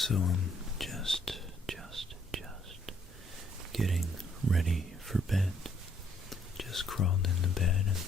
So I'm just getting ready for bed. Just crawled into bed and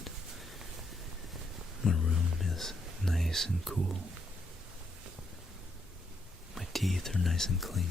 my room is nice and cool. My teeth are nice and clean.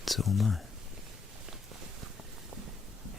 And so am I.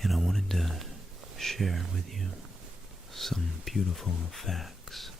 And I wanted to share with you some beautiful facts.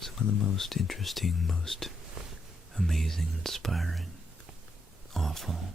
Some of the most interesting, most amazing, inspiring, awful,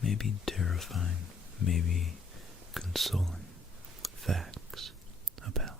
maybe terrifying, maybe consoling facts about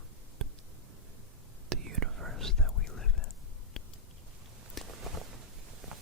the universe that we live in.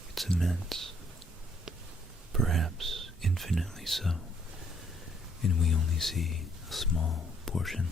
It's immense, perhaps infinitely so, and we only see a small portion.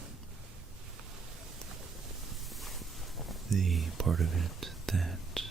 The part of it that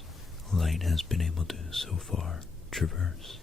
light has been able to so far traverse.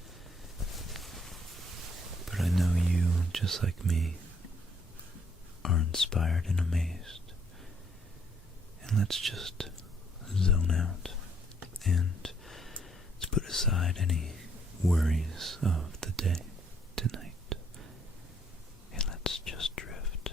But I know you, just like me, are inspired and amazed. And let's just zone out and let's put aside any worries of the day tonight. And let's just drift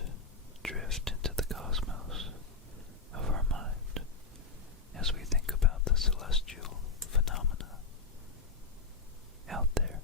into the cosmos of our mind as we think about the celestial phenomena out there.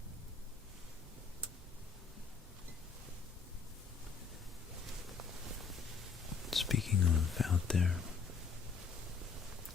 Speaking of out there,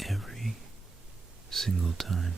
every single time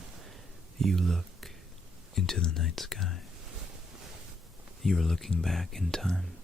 you look into the night sky, you are looking back in time.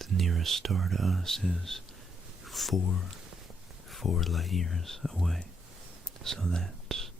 The nearest star to us is four light years away. So that's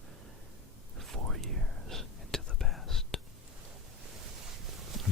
4 years into the past.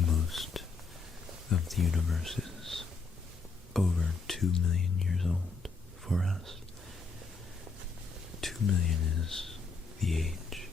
Most of the universe is over 2 million years old for us. 2 million is the age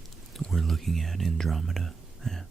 we're looking at Andromeda at.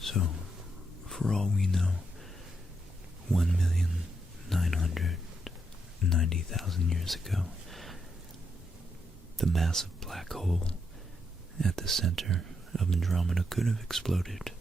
So, for all we know, 1,990,000 years ago, the massive black hole at the center of Andromeda could have exploded,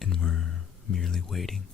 and we're merely waiting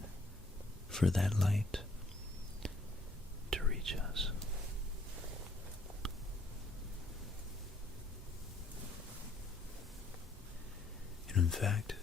for that light to reach us. And in fact,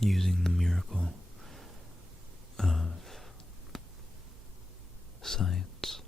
using the miracle of science,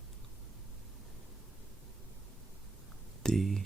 the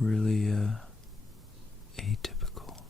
really atypical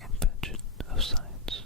invention of science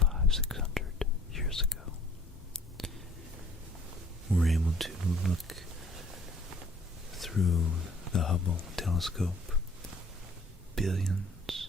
500-600 years ago, we're able to look through the Hubble telescope billions,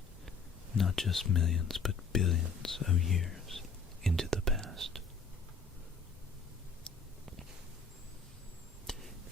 not just millions, but billions of years into the past.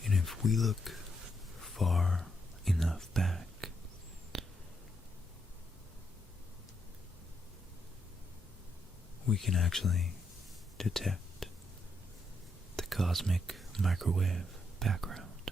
And if we look far enough back, we can actually detect the cosmic microwave background.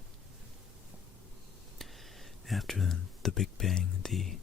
After the Big Bang, the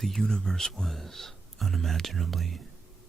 universe was unimaginably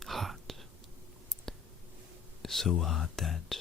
hot. So hot that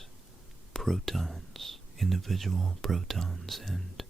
protons, individual protons and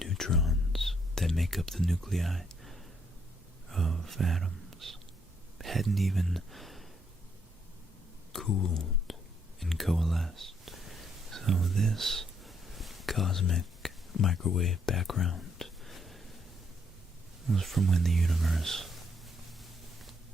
neutrons that make up the nuclei of atoms, hadn't even cooled and coalesced. So this cosmic microwave background was from when the universe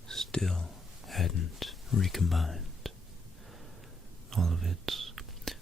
still hadn't recombined all of its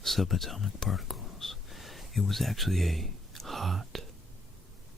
subatomic particles. It was actually a hot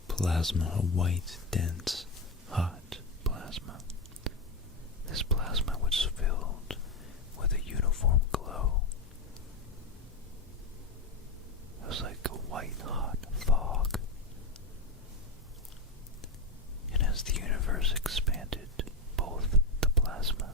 plasma, a white, dense, hot plasma. This plasma was filled with a uniform glow. was like a white hot fog. And as the universe expanded, both the plasma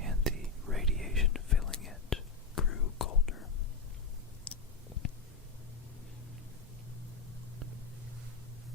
and the radiation filling it grew colder.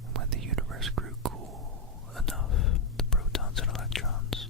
And when the universe grew cool enough, the protons and electrons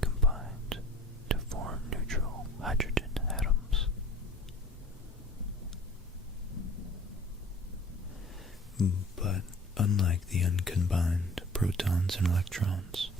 combined to form neutral hydrogen atoms. But unlike the uncombined protons and electrons,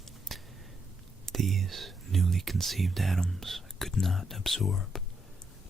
these newly conceived atoms could not absorb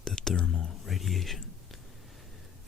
the thermal radiation,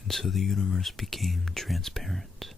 and so the universe became transparent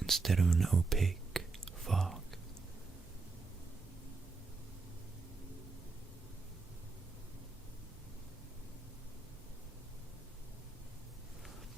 instead of an opaque fog.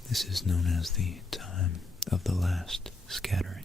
This is known as the time of the last scattering,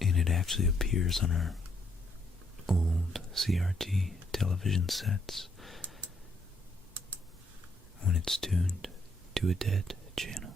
and it actually appears on our old CRT television sets when it's tuned to a dead channel.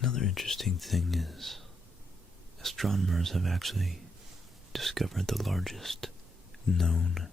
Another interesting thing is astronomers have actually discovered the largest known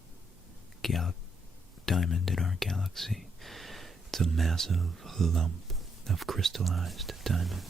diamond in our galaxy. It's a massive lump of crystallized diamond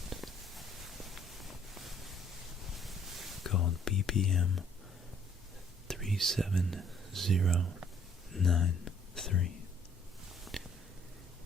called BPM 37093.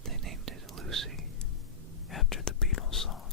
They named it Lucy after the Beatles song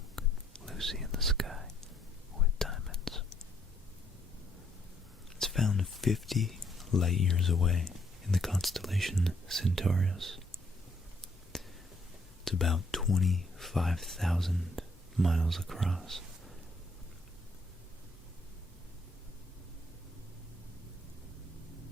Lucy in the Sky with Diamonds. It's found 50 light years away in the constellation Centaurus. It's about 25,000 miles across.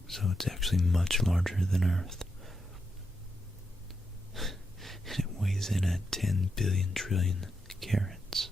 So it's actually much larger than Earth. And it weighs in at 10 billion trillion carats.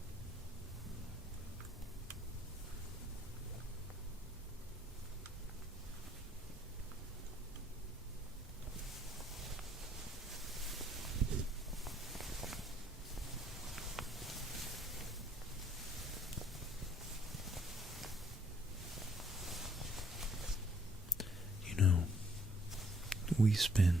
We spin,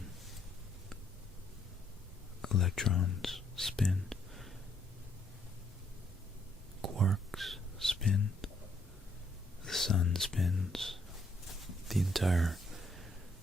electrons spin, quarks spin, the sun spins, the entire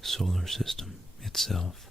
solar system itself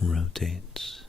rotates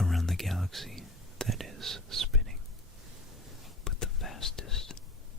around the galaxy that is spinning. But the fastest,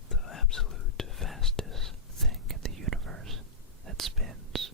the absolute fastest thing in the universe that spins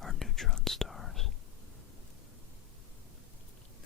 are neutron stars.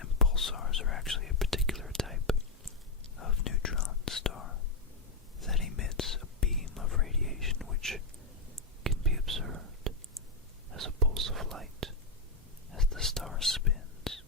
And pulsars are actually a particular type of neutron star that emits a beam of radiation which can be observed as a pulse of light as the star spins.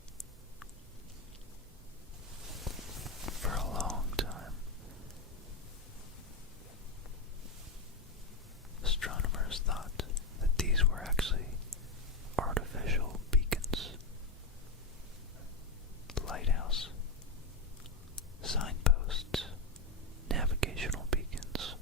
For a long time, astronomers thought that these were actually artificial beacons, lighthouse, signposts, navigational beacons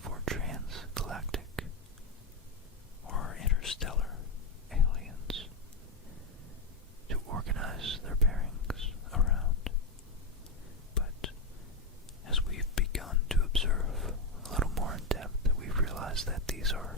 for transgalactic or interstellar aliens to organize their bearings around. But as we've begun to observe a little more in depth, we've realized that these are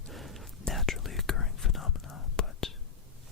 naturally occurring phenomena, but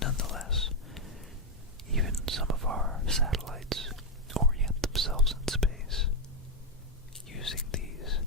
nonetheless, even some of our satellites orient themselves in space using these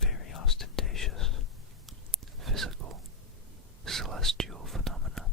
very ostentatious physical celestial phenomena.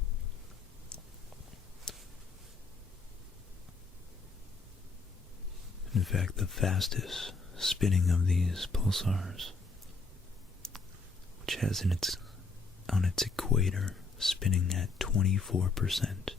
In fact, the fastest spinning of these pulsars, which has on its equator spinning at 24%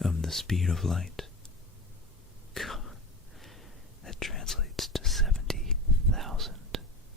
of the speed of light. God, that translates to 70,000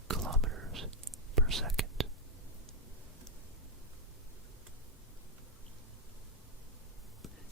kilometers per second.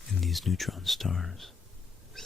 And these neutron stars,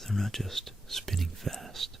they're not just spinning fast.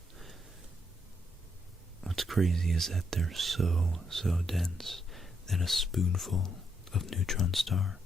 What's crazy is that they're so dense that a spoonful of neutron star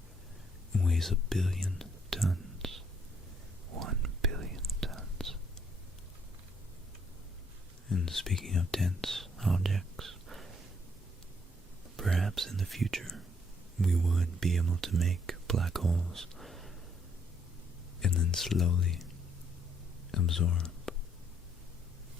weighs 1 billion tons. 1 billion tons. And speaking of dense objects, perhaps in the future we would be able to make black holes and then slowly absorb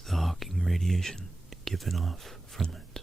the Hawking radiation given off from it.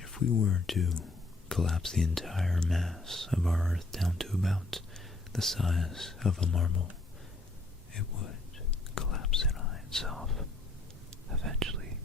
If we were to collapse the entire mass of our Earth down to about the size of a marble, it would collapse in on itself eventually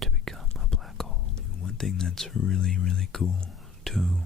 to become a black hole. One thing that's really, really cool to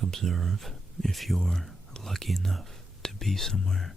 observe, if you're lucky enough to be somewhere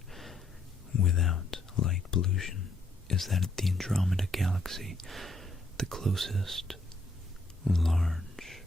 without light pollution, is that the Andromeda Galaxy, the closest large,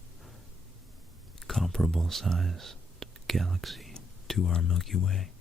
comparable sized galaxy to our Milky Way,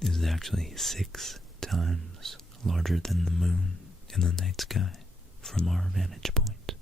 is actually 6 times larger than the moon in the night sky from our vantage point.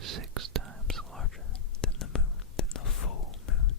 6 times larger than the moon, than the full moon.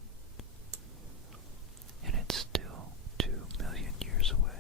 And it's still 2 million years away.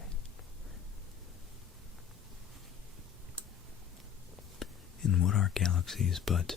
And what are galaxies but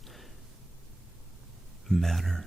matter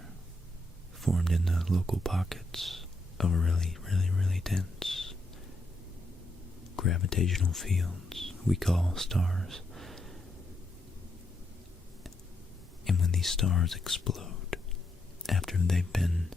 formed in the local pockets of really, really, really dense gravitational fields we call stars. And when these stars explode, after they've been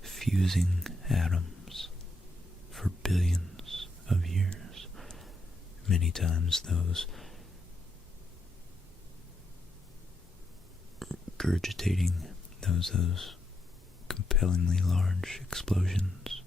fusing atoms for billions of years, many times those regurgitating, those compellingly large explosions,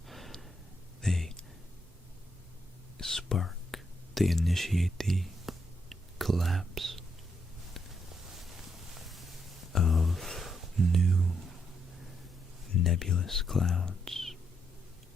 they spark, they initiate the collapse of new nebulous clouds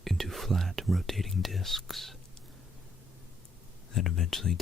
into flat rotating disks that eventually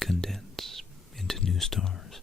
condense into new stars.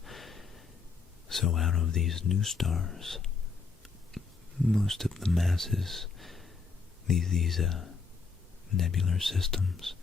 So out of these new stars, most of the masses, these nebular systems,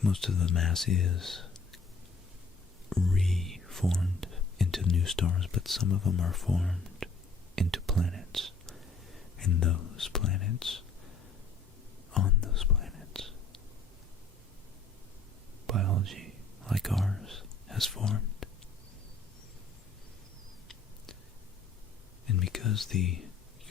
most of the mass is reformed into new stars, but some of them are formed into planets. And those planets, on those planets, biology like ours has formed. And because the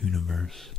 universe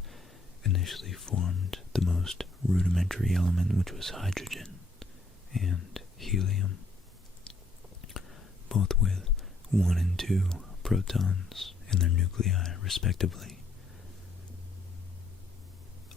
initially formed the most rudimentary element, which was hydrogen and helium, both with 1 and 2 protons in their nuclei respectively,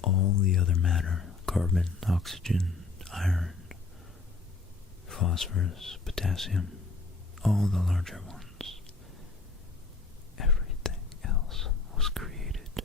all the other matter, carbon, oxygen, iron, phosphorus, potassium, all the larger ones, everything else was created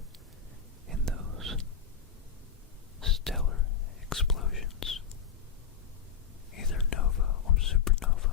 in those stellar explosions, either nova or supernova.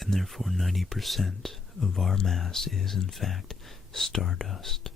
And therefore 90% of our mass is in fact stardust,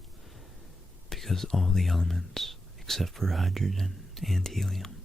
because all the elements, except for hydrogen and helium,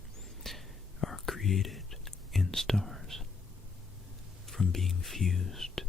are created in stars from being fused.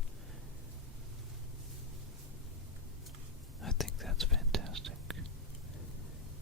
I think that's fantastic.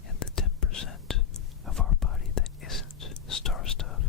And the 10% of our body that isn't star stuff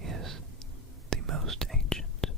is the most ancient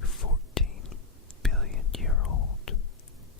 14 billion year old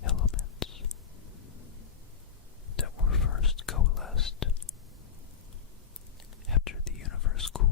elements that were first coalesced after the universe cooled.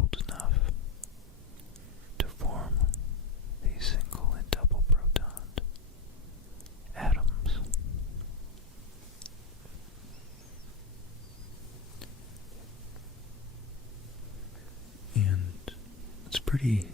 pretty,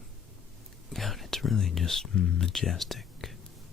God, it's really just majestic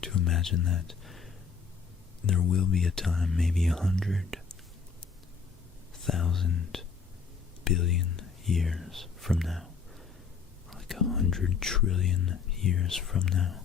to imagine that there will be a time, maybe 100,000 billion years from now, like 100 trillion years from now,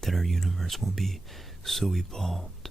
that our universe will be so evolved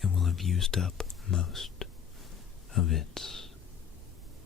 and will have used up most of its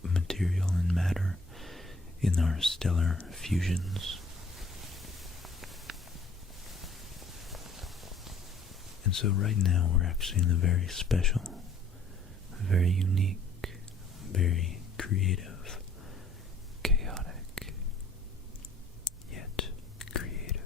material and matter in our stellar fusions. And so right now we're actually in a very special, very unique, very creative, chaotic, yet creative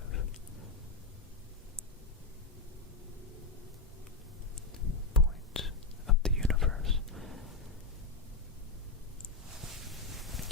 point of the universe.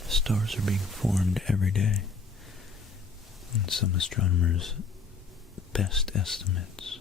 Stars are being formed every day, and some astronomers' best estimates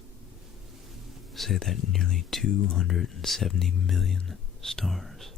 say that nearly 270 million stars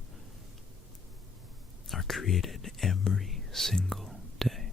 are created every single day.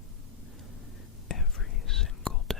Every single day.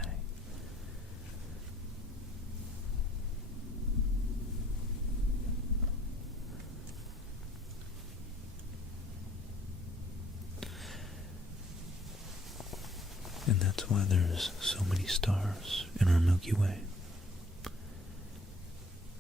And that's why there's so many stars in our Milky Way.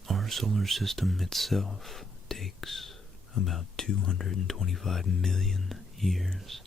Our solar system itself takes about 225 million years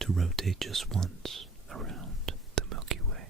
to rotate just once around the Milky Way.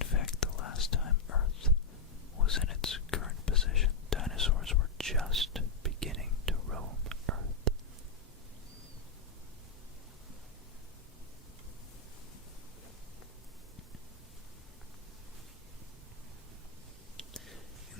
In fact, the last time Earth was in its current position, dinosaurs were just beginning to roam Earth.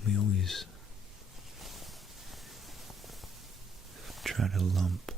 We always try to lump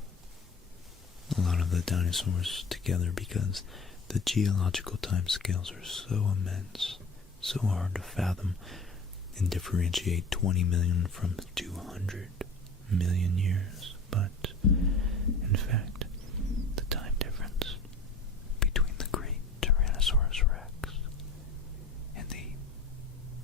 a lot of the dinosaurs together because the geological timescales are so immense, so hard to fathom and differentiate 20 million from 200 million years. But, in fact, the time difference between the great Tyrannosaurus rex and the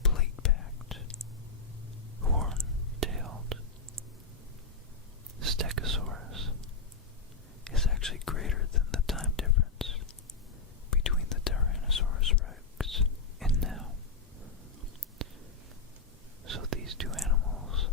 plate-backed, horn-tailed Stegosaurus is actually greater than the time difference between the Tyrannosaurus rex and now. So these two animals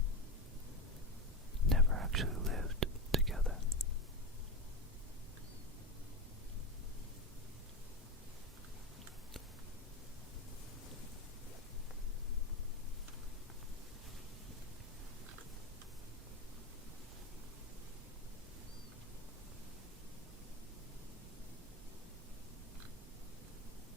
never actually lived together.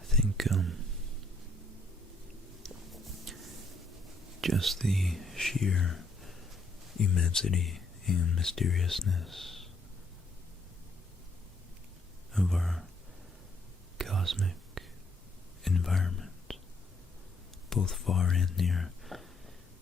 I think just the sheer immensity and mysteriousness of our cosmic environment, both far and near,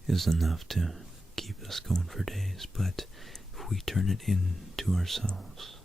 is enough to keep us going for days. But if we turn it into ourselves,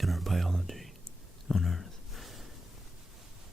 in our biology on Earth,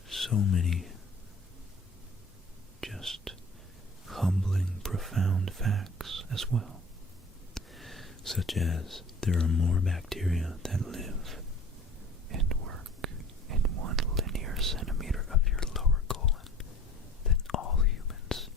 so many just humbling, profound facts as well, such as there are more bacteria that live and work in 1 linear centimeter of your lower colon than all humans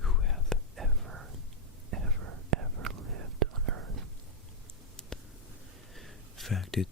who have ever lived on Earth. In fact, it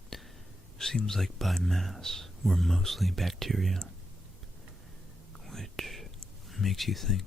seems like by mass we're mostly bacteria, which makes you think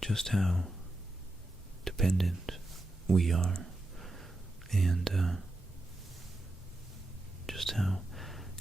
just how dependent we are, and just how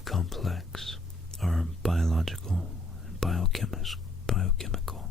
complex our biological and biochemical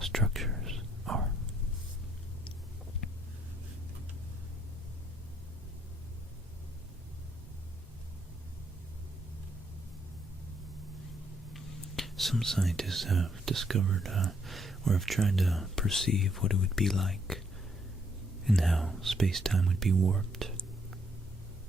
structures are. Some scientists have discovered or have tried to perceive what it would be like and how space-time would be warped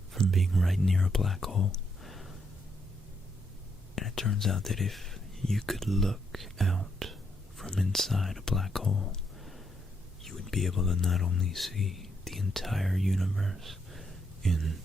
from being right near a black hole. And it turns out that if you could look out from inside a black hole, you would be able to not only see the entire universe in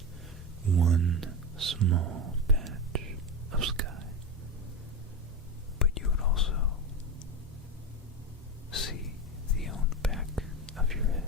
one small patch of sky, but you would also see the own back of your head.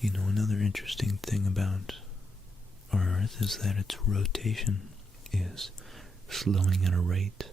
You know, another interesting thing about our Earth is that its rotation is slowing at a rate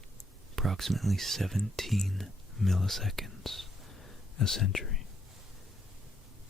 approximately 17 milliseconds a century.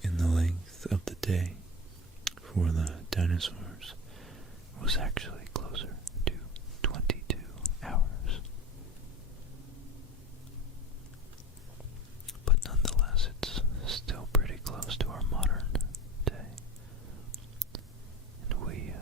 In the length of the day for the dinosaurs was actually closer to 22 hours. But nonetheless, it's still pretty close to our modern day. And we,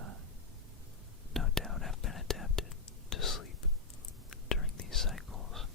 no doubt, have been adapted to sleep during these cycles.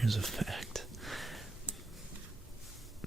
Here's a fact.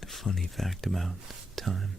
A funny fact about time.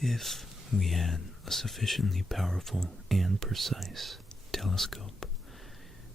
If we had a sufficiently powerful and precise telescope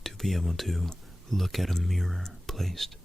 to be able to look at a mirror placed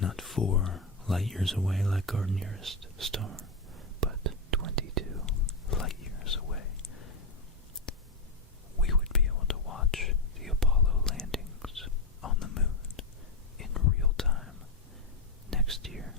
not 4 light years away like our nearest star, but 22 light years away, we would be able to watch the Apollo landings on the moon in real time next year.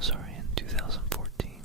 Sorry, in 2014.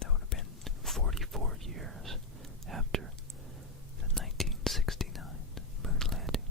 That would have been 44 years after the 1969 moon landing.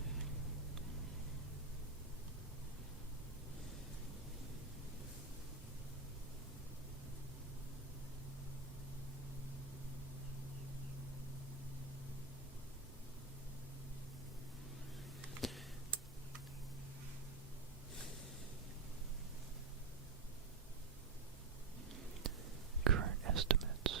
Current estimates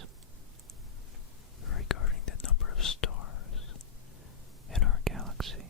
regarding the number of stars in our galaxy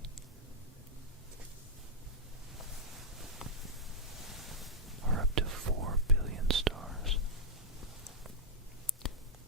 are up to 4 billion stars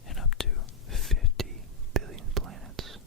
and up to 50 billion planets.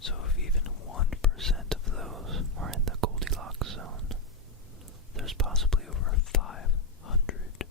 So if even 1% of those are in the Goldilocks zone, there's possibly over 500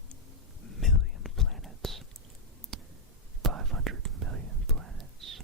million planets. 500 million planets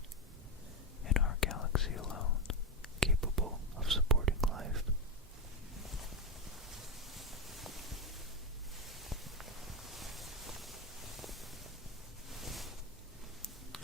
in our galaxy alone capable of supporting life.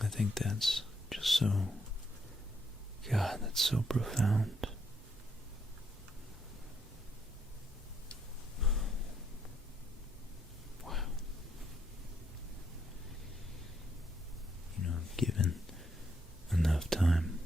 I think that's just so, God, that's so profound. Wow. You know, given enough time,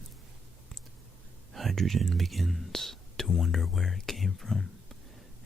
hydrogen begins to wonder where it came from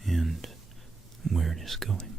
and where it is going.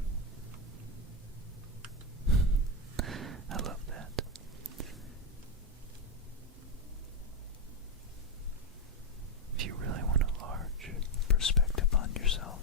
I love that. If you really want a large perspective on yourself,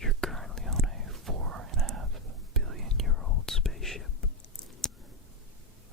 you're currently on a 4.5 billion-year-old spaceship,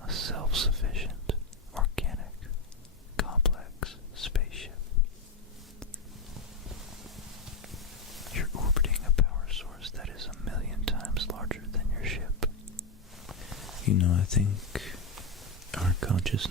a self-sufficient, organic, complex spaceship.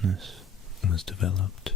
consciousness was developed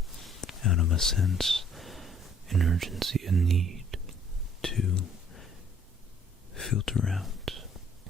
out of a sense, an urgency, a need to filter out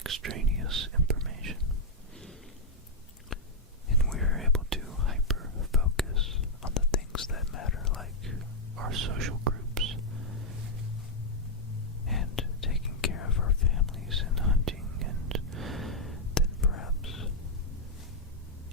extraneous information. And we are able to hyper-focus on the things that matter, like our social groups, and taking care of our families, and hunting, and then perhaps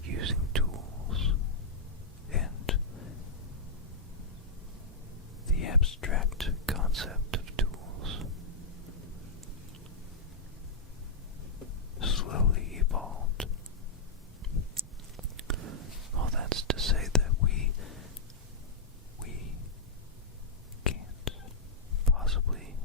using tools, and the abstract concept of tools slowly evolved. All that's to say that we can't possibly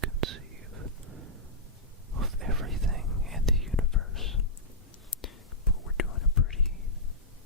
conceive of everything in the universe, but we're doing a pretty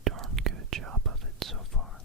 darn good job of it so far.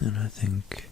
And I think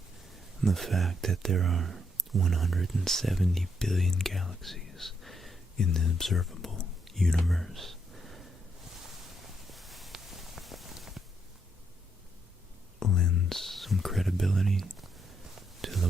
the fact that there are 170 billion galaxies in the observable universe lends some credibility to the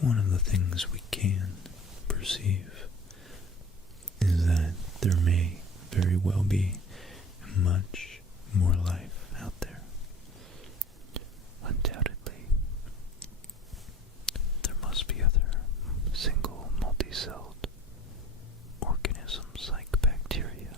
one of the things we can perceive is that there may very well be much more life out there. Undoubtedly, there must be other single multi-celled organisms like bacteria,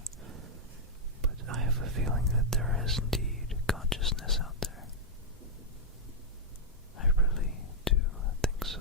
but I have a feeling that there is indeed consciousness out there. I really do think so.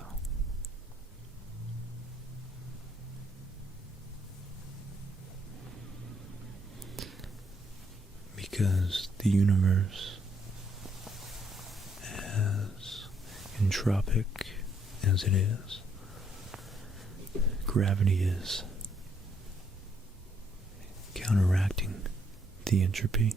Because the universe, as entropic as it is, gravity is counteracting the entropy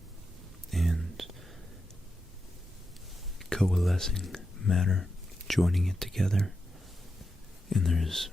and coalescing matter, joining it together. And there's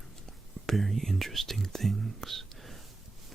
very interesting things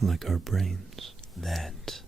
like our brains that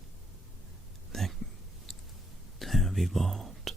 have evolved,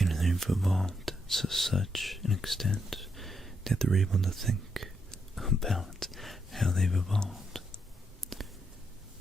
and they've evolved to such an extent that they're able to think about how they've evolved.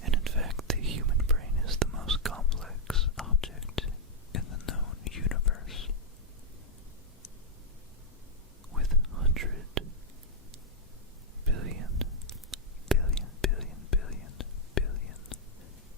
And in fact, the human brain is the most complex object in the known universe, with 100 billion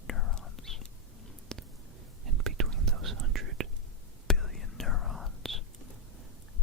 neurons. And between those 100 billion neurons,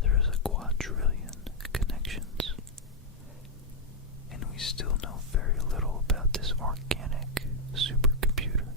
there is a quadrillion connections. And we still know very little about this organic supercomputer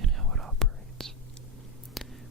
and how it operates.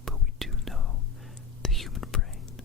But we do know the human brain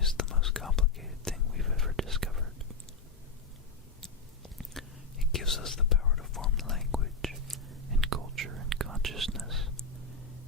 is the most complicated thing we've ever discovered. It gives us the power to form language and culture and consciousness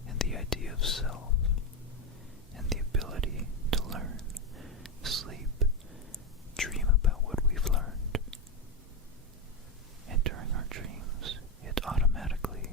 and the idea of self and the ability to learn, sleep, dream about what we've learned. And during our dreams, it automatically,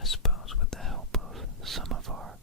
I suppose with the help of some of our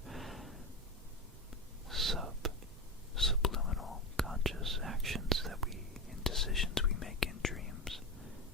subliminal conscious actions and decisions we make in dreams,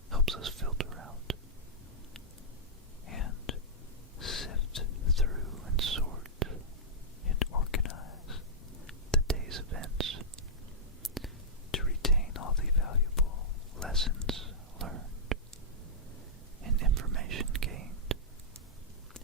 helps us filter out and sift through and sort and organize the day's events to retain all the valuable lessons learned and information gained,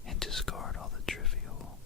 and discard all the trivial,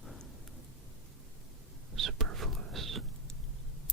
superfluous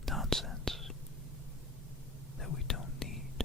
nonsense that we don't need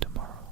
tomorrow.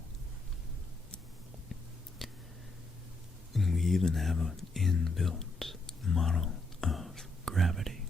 And we even have an inbuilt model of gravity,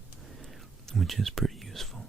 which is pretty useful.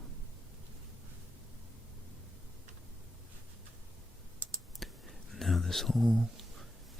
Now this whole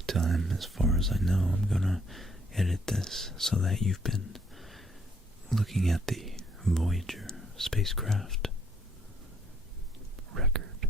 time, as far as I know, I'm gonna edit this so that you've been looking at the Voyager spacecraft record.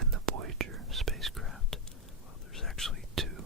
In the Voyager spacecraft, well, there's actually two.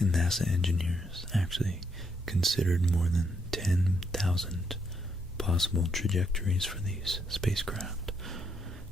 And NASA engineers actually considered more than 10,000 possible trajectories for these spacecraft,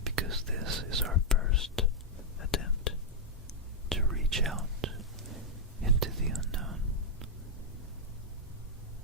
because this is our first attempt to reach out into the unknown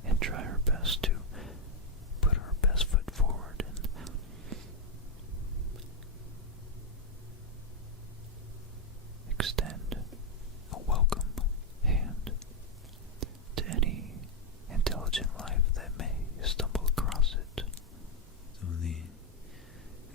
and try our best to put our best foot forward and extend a welcome hand to any intelligent life that may stumble across it. So the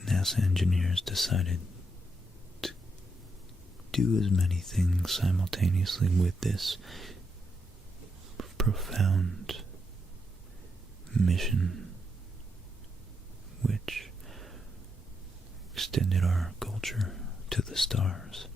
NASA engineers decided to do as many things simultaneously with this profound mission, which extended our culture to the stars,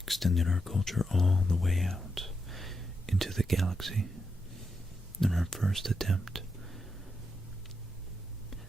extended our culture all the way out into the galaxy. In our first attempt,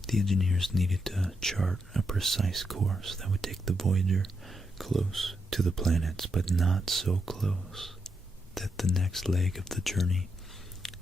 the engineers needed to chart a precise course that would take the Voyager close to the planets, but not so close that the next leg of the journey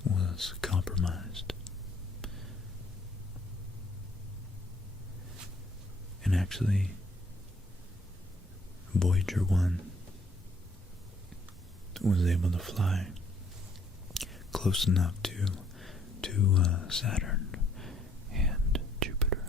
was compromised. And actually, Voyager 1 was able to fly close enough to Saturn and Jupiter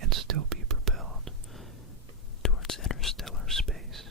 and still be propelled towards interstellar space.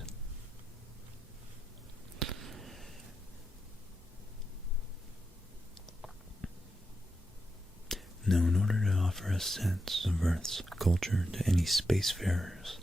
Now, in order to offer a sense of Earth's culture to any spacefarers,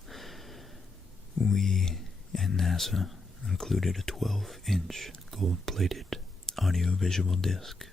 we at NASA included a 12-inch gold-plated audiovisual disc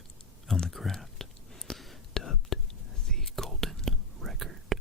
on the craft, dubbed the Golden Record.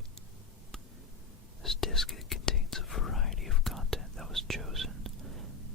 This disc contains a variety of content that was chosen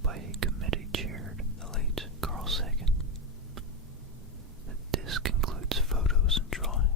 by a committee chaired the late Carl Sagan. The disc includes photos and drawings,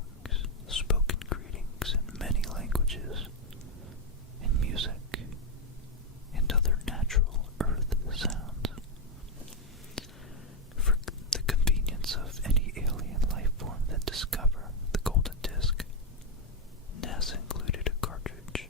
spoken greetings in many languages, and music, and other natural Earth sounds. For the convenience of any alien life form that discover the golden disc, NASA included a cartridge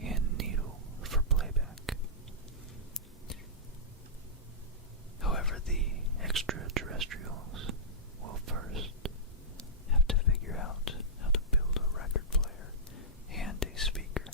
and needle for playback. However, the extraterrestrials will first have to figure out how to build a record player and a speaker.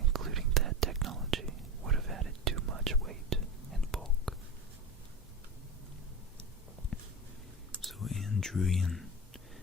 Including that technology would have added too much weight and bulk. So Ann Druyan,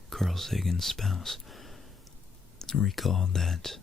Carl Sagan's spouse, recalled that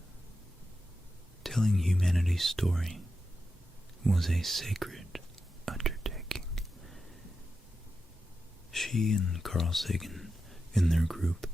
telling humanity's story was a sacred undertaking. She and Carl Sagan, in their group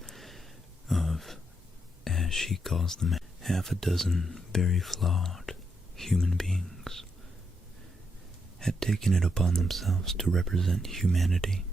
of, as she calls them, half a dozen very flawed human beings, had taken it upon themselves to represent humanity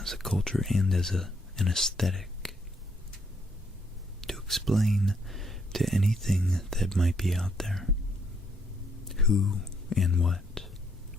as a culture and as an aesthetic, to explain to anything that might be out there who and what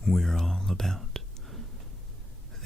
we're all about.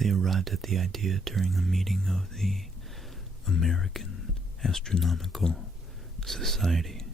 They arrived at the idea during a meeting of the American Astronomical Society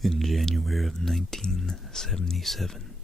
in January of 1977.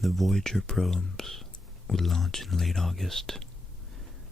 The Voyager probes would launch in late August,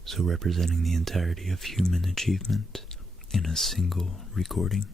so representing the entirety of human achievement in a single recording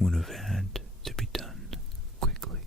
would have had to be done quickly.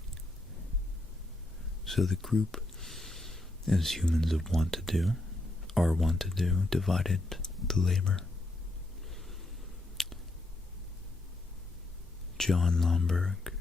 So the group, as humans are wont to do, divided the labor. John Lomberg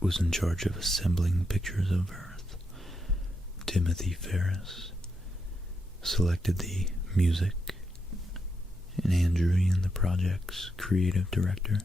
was in charge of assembling pictures of Earth. Timothy Ferris selected the music, and Ann Druyan, the project's creative director,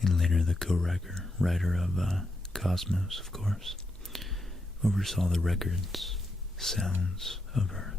and later the co-writer of Cosmos, of course, oversaw the record's Sounds of Earth.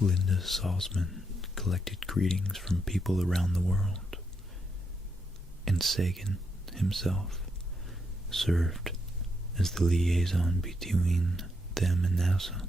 Linda Salzman collected greetings from people around the world, and Sagan himself served as the liaison between them and NASA.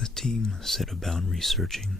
The team set about researching,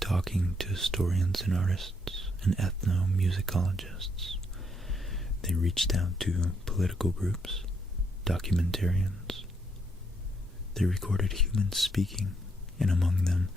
talking to historians and artists and ethnomusicologists. They reached out to political groups, documentarians. They recorded humans speaking, and among them,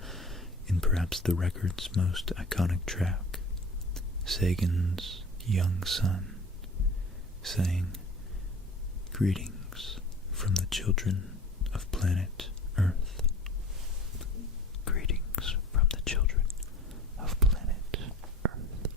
in perhaps the record's most iconic track, Sagan's young son saying, "Greetings from the children of planet Earth. Greetings from the children of planet Earth."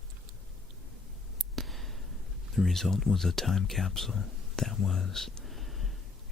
The result was a time capsule that was,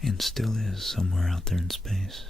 and still is somewhere out there in space,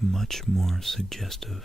much more suggestive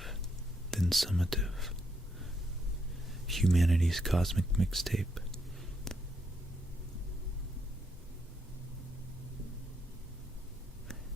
than summative. Humanity's cosmic mixtape.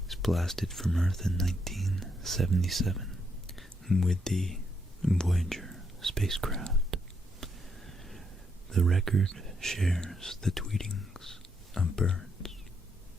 It's blasted from Earth in 1977 with the Voyager spacecraft. The record shares the tweetings of birds,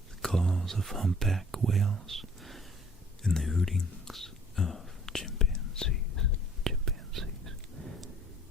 the calls of humpback whales, and the hootings of chimpanzees.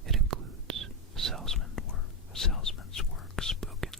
It includes Salzman's work spoken.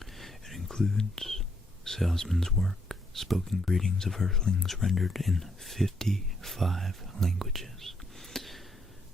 It includes Salzman's work, spoken greetings of Earthlings rendered in 55 languages,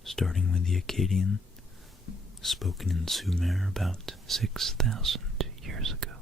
starting with the Akkadian, spoken in Sumer about 6,000 years ago,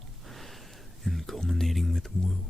and culminating with Wu,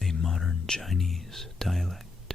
a modern Chinese dialect.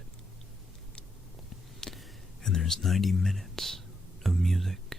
And there's 90 minutes of music,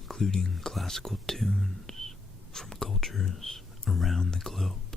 including classical tunes from cultures around the globe.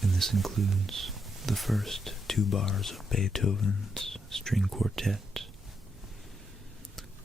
And this includes the first 2 bars of Beethoven's string quartet,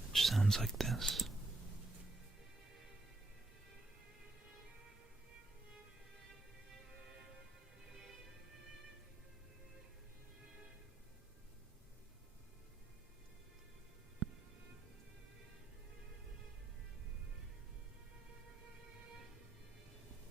which sounds like this.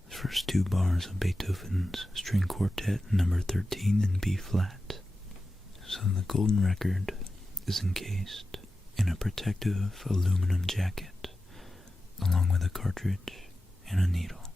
First 2 bars of Beethoven's string quartet number 13 in B flat. So the golden record is encased in a protective aluminum jacket, along with a cartridge and a needle.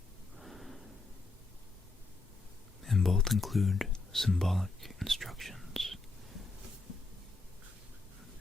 And both include symbolic instructions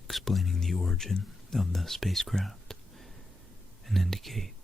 explaining the origin of the spacecraft and indicate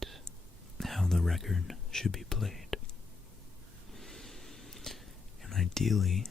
how the record should be played. And ideally,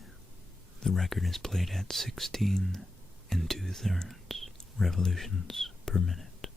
the record is played at 16 2/3 revolutions per minute.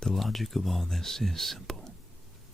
The logic of all this is simple.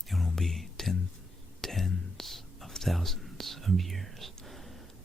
It will be tens of thousands of years,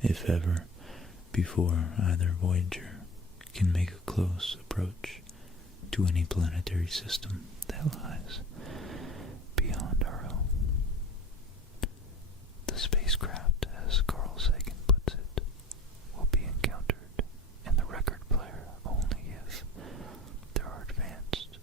if ever, before either Voyager can make a close approach to any planetary system that lies beyond our own. The spacecraft, as Carl Sagan puts it, will be encountered in the record player only if there are advanced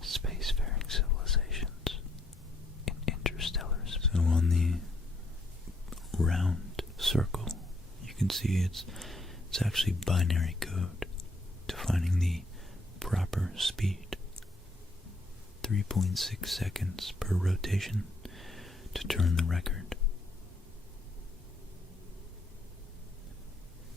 spacefaring civilizations in interstellar space. So on the round circle, you can see it's actually binary code defining the proper speed. 3.6 seconds per rotation to turn the record.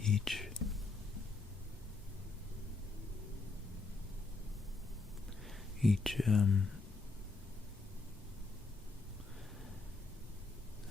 Each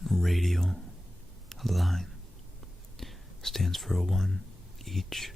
radial line stands for a 1. Each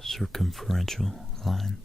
circumferential line,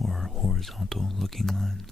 or horizontal looking line,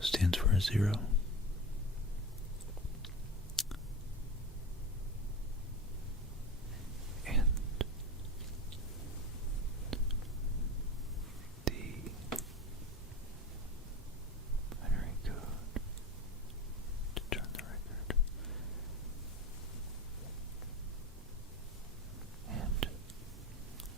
stands for a 0.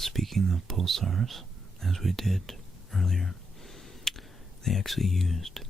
speaking of pulsars, as we did earlier, they actually used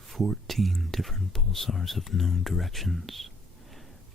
14 different pulsars of known directions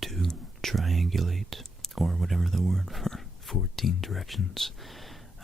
to triangulate, or whatever the word for 14 directions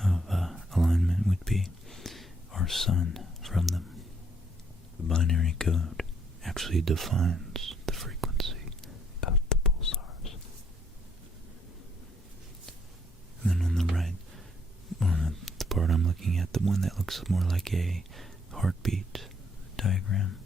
of alignment would be, our sun from them. The binary code actually defines the frequency of the pulsars. And then on the right, or the part I'm looking at, the one that looks more like a heartbeat diagram,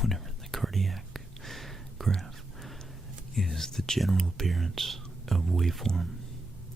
whatever, the cardiac graph, is the general appearance of waveform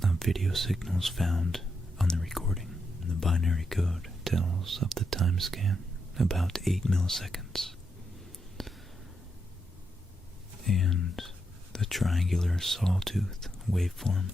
of video signals found on the recording. And the binary code tells of the time scan about 8 milliseconds. And the triangular sawtooth waveform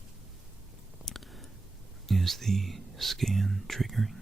is the scan triggering.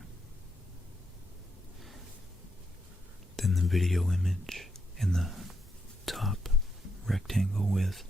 Then the video image in the top rectangle with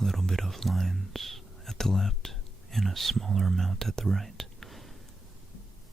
a little bit of lines at the left and a smaller amount at the right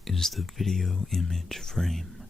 is the video image frame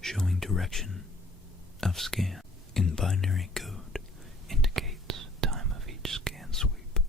showing direction of scan. In binary code indicates time of each scan sweep.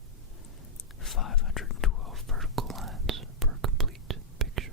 512 vertical lines per complete picture.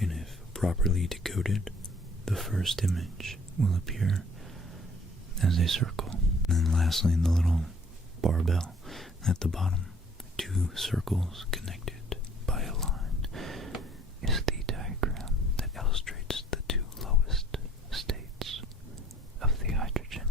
And if properly decoded, the first image will appear as a circle. And then lastly, in the little barbell at the bottom, 2 circles connected by a line, is the diagram that illustrates the 2 lowest states of the hydrogen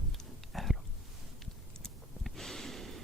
atom.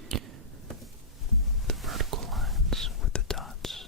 The vertical lines with the dots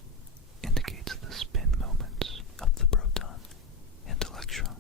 indicates the spin moments of the proton and electron.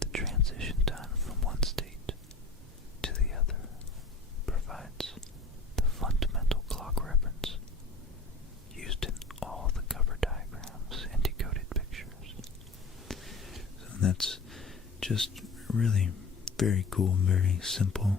The transition time from one state to the other provides the fundamental clock reference used in all the cover diagrams and decoded pictures. So that's just really very cool, very simple,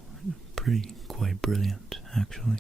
pretty quite brilliant actually,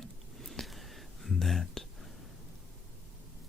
that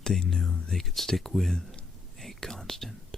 they knew they could stick with a constant.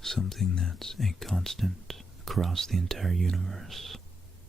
Something that's a constant across the entire universe,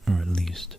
or at least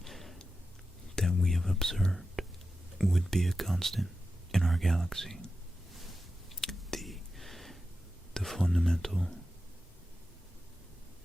that we have observed would be a constant in our galaxy. The fundamental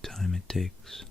time it takes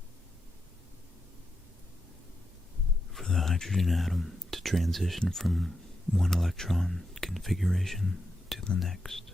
for the hydrogen atom to transition from one electron configuration to the next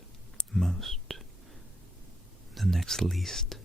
least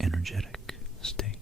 energetic state.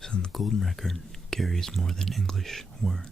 So the Golden Record carries more than English words.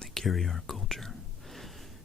They carry our culture,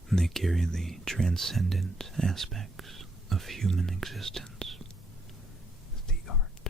and they carry the transcendent aspects of human existence. The art,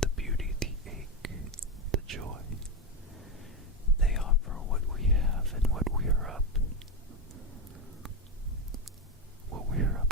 the beauty, the ache, the joy. They offer what we have and what we are up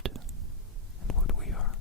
to, and what we are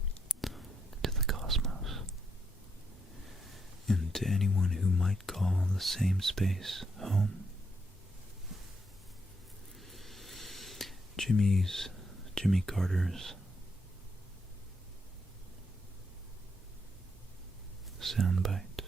to the cosmos. And to anyone who might call the same space home. Jimmy Carter's soundbite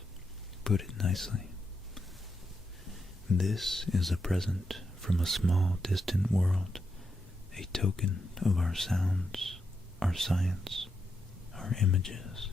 put it nicely. This is a present from a small distant world, a token of our sounds, our science, our images,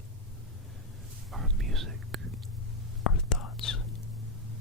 our music, our thoughts,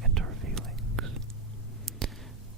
and our feelings.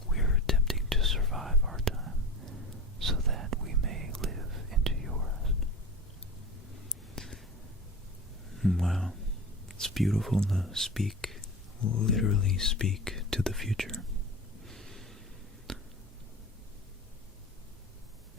We are attempting to survive our time so that we may live into yours. Wow, it's beautiful to speak, literally speak to the future.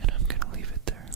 And I'm gonna leave it there.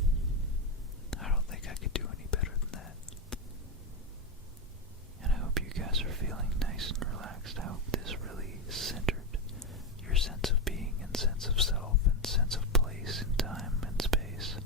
I don't think I could do any better than that. And I hope you guys are feeling nice and relaxed. I hope this really centered your sense of being and sense of self and sense of place and time and space.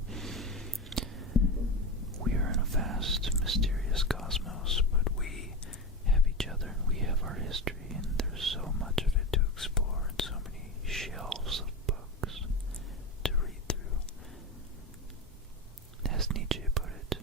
as Nietzsche put it,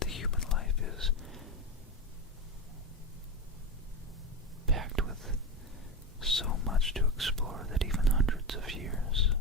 the human life is packed with so much to explore that even hundreds of years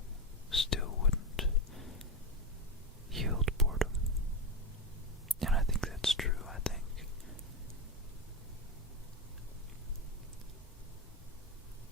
still wouldn't yield boredom. And I think that's true. I think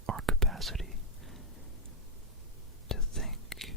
our capacity to think,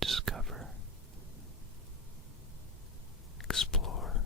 discover, explore,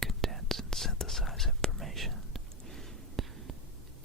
condense and synthesize information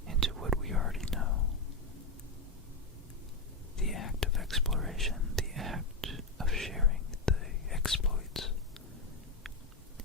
into what we already know. The act of exploration, the act of sharing the exploits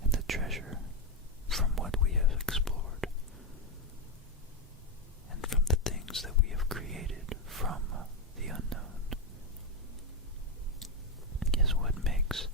and the treasure from what we have explored and from the things that we have created from the unknown is what makes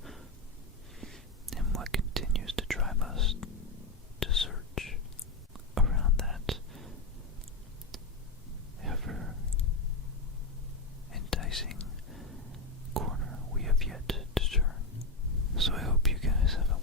and what continues to drive us to search around that ever enticing corner we have yet to turn. So I hope you guys have a